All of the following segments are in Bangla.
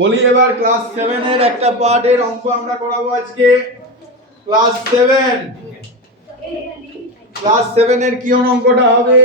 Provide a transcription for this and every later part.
বলি এবার ক্লাস 7 এর একটা পার্টের অঙ্ক আমরা করাবো আজকে। ক্লাস 7 এর কি অঙ্কটা হবে?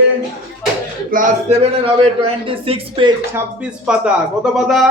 ক্লাস 7 এর হবে 26 পেজ, 26 পাতা। কত পাতা?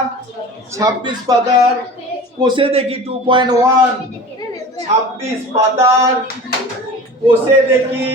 26 পাতার কোষে দেখি 2.1। 26 পাতার কোষে দেখি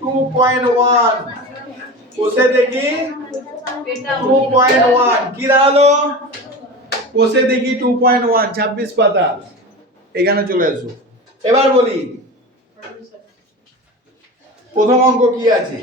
2.1। কোষে দেখি 2.1 কি দাঁড়ালো? কোষে দেখি 2.1 26 পাতা। এখানে চলে আসো। এবার বলি প্রথম অঙ্ক কি আছে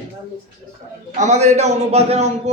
আমাদের? এটা অনুপাতের অঙ্ক,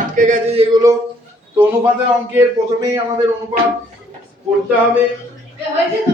আটকে গেছে যেগুলো। তো অনুপাতের অঙ্কের প্রথমেই আমাদের অনুপাত করতে হবে।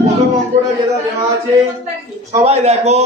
প্রথম অঙ্কটা যেটা দেওয়া আছে, সবাই দেখো,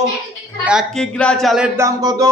1 কিগ্রা চালের দাম কত?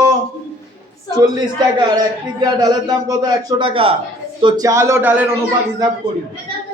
40 টাকা। আর 1 কিগ্রা ডালের দাম কত? 100 টাকা। তো চাল ও ডালের অনুপাত হিসাব করি।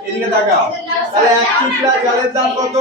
এদিকে তাকাও। তাহলে 1 কিগ্রা চালের দাম কত?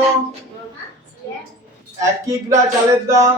1 কিগ্রা চালের দাম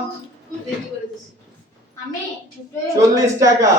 40 টাকা।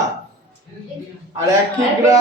আর 1 কিগ্রা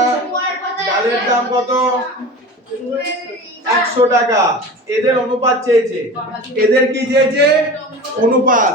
ডালের দাম কত? 100 টাকা। এদের অনুপাত চেয়েছে। এদের কি চেয়েছে? অনুপাত।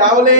তাহলে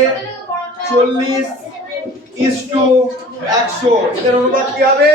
40:100। এদের অনুপাত কি হবে?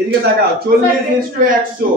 এদিকে তাকাও। 40:100।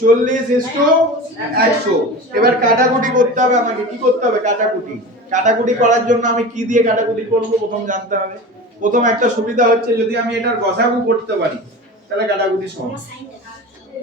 40:100। এবার কাটাকুটি করতে হবে আমাকে। কি করতে হবে? কাটাকুটি। কাটাকুটি করার জন্য আমি কি দিয়ে কাটাকুটি করব প্রথম জানতে হবে। প্রথম একটা সুবিধা হচ্ছে, যদি আমি এটার গসাগু করতে পারি তাহলে কাটাকুটি সহজ।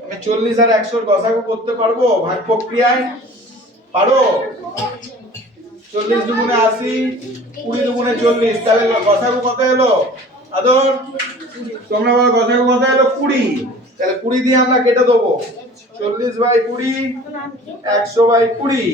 আমি 40 আর 100 এর গসাগু করতে পারবো ভাগ প্রক্রিয়ায়? পারো? 40 দুগুণে 80, 20 দুগুণে 40। তাহলে গসাগু কত এলো? আদর তোমরা বলো গসাগু কত এলো? 20। তাহলে 20 দিয়ে আমরা কেটে দেবো। 40/20, 100/20।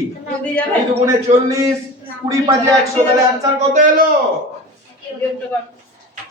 20 দুগুণে 40, 20 পাঁচে 100। তাহলে आंसर কত এলো?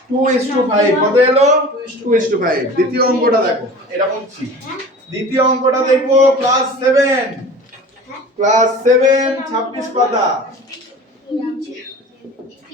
2:5। কত এলো? 2:5। দ্বিতীয় অঙ্কটা দেখো, এরকম ছিল। দ্বিতীয় অঙ্কটা দেখবো ক্লাস 7। ক্লাস 7 26 পাতা।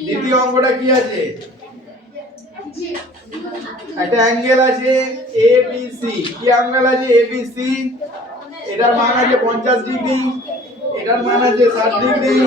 দ্বিতীয় অঙ্কটা কি আছে? একটা অ্যাঙ্গেল আছে ABC। কি অ্যাঙ্গেল আছে? ABC। এটার মান আছে 50 ডিগ্রি, এটার মান আছে 60 ডিগ্রি,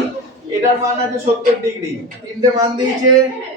এটার মান আছে 70 ডিগ্রি। তিনটে মান দিয়েছে।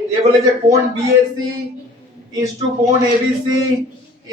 যে বলেছে কোণ BAC ইজ টু কোণ ABC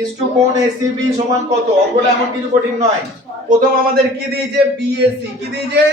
ইজ টু কোণ ACB সমান কত? অঙ্কটা এমন কিছু কঠিন নয়। প্রথম আমাদের কি দিয়েছে? BAC। কি দিয়েছে?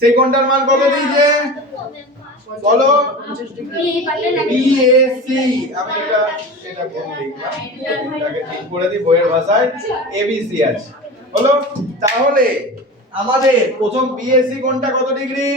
সেই কোণটার মান কত দিয়েছে? বলো। BAC। আমি এটা কোণ লিখলাম, এটাকে ঠিক করে দিই বইয়ের ভাষায়। ABC আছে হলো। তাহলে আমাদের প্রথম BAC কোণটা কত ডিগ্রি?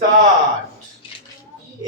60।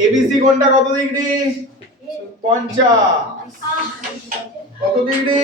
ABC কোণটা কত ডিগ্রি? 50। কত ডিগ্রি?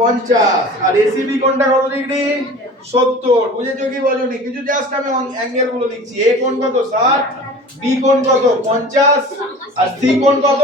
50। আর ACB কোণটা কত ডিগ্রি? 70। বুঝেছো কি বলনি? কিছু জাস্ট আমি অ্যাঙ্গেল গুলো লিখছি। A কোণ কত? 60, B কোণ কত? 50, আর C কোণ কত?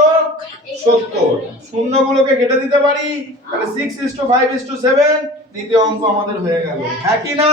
70। শূন্যগুলোকে কেটে দিতে পারি। তাহলে 6:5:7। দ্বিতীয় অঙ্ক আমাদের হয়ে গেল। হ্যাঁ কি না?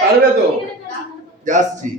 পারবে তো? যাচ্ছি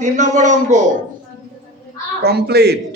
3 নম্বর অঙ্ক কমপ্লিট।